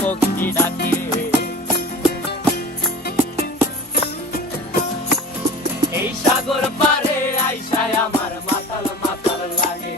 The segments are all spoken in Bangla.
পক্ষী ডাকে। এই সাগর পারে আইসায় আমার মাতাল মাতাল লাগে,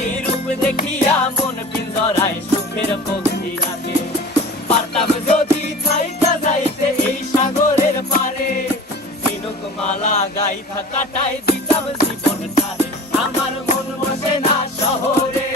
এই রূপ দেখিয়া মন পিঞ্জরায় সুখের পক্ষী ডাকে। পারতাম যদি থাইকা যাইতে এই সাগরের পারে, ঝিনুক মালা গাইথা কাটাই দিতাম জীবনটারে। আমার মন বসে না শহরে,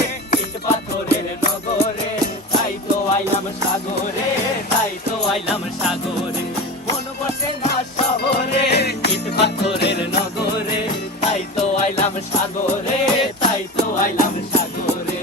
ইট পাথরের নগরে, তাই তো আইলাম সাগরে, তাই তো আইলাম সাগরে। মন বসে না শহরে, ইট পাথরের নগরে, তাই তো আইলাম সাগরে, তাই তো আইলাম সাগরে।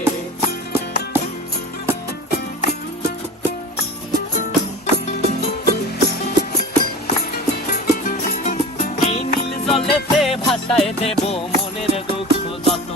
জলেতে ভাসায় দেব মনের দুঃখ যত,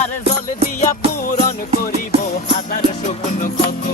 আর জল দিয়া পূরণ করিব হাজার শুকন ক্ষত।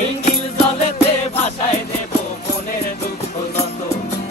এই নীল জলেতে ভাসায় দেব মনের দুঃখ যত,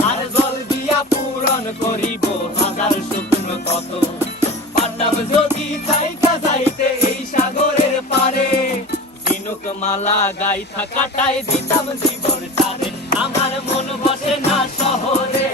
আর জল দিয়া পূরণ করিব হাজার শুকন ক্ষত। পারতাম যদি থাইকা যাইতে এই সাগরের পারে, ঝিনুক মালা গাইথা কাটাই দিতাম জীবনটারে। আমার মন বসে না শহরে,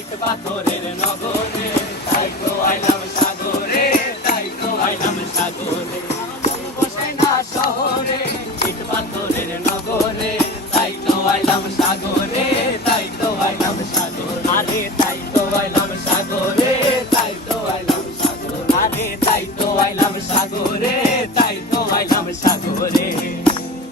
ইট পাথরের নগরে, তাই তো আইলাম সাগরে, তাই তো আইলাম সাগরে। মন বসে না শহরে, ইট পাথরের নগরে, তাই তো আইলাম সাগরে, তাই তো আইলাম সাগরে। আরে তাই তো আইলাম সাগরে, তাই তো আইলাম সাগরে। আরে তাই তো আইলাম সাগরে।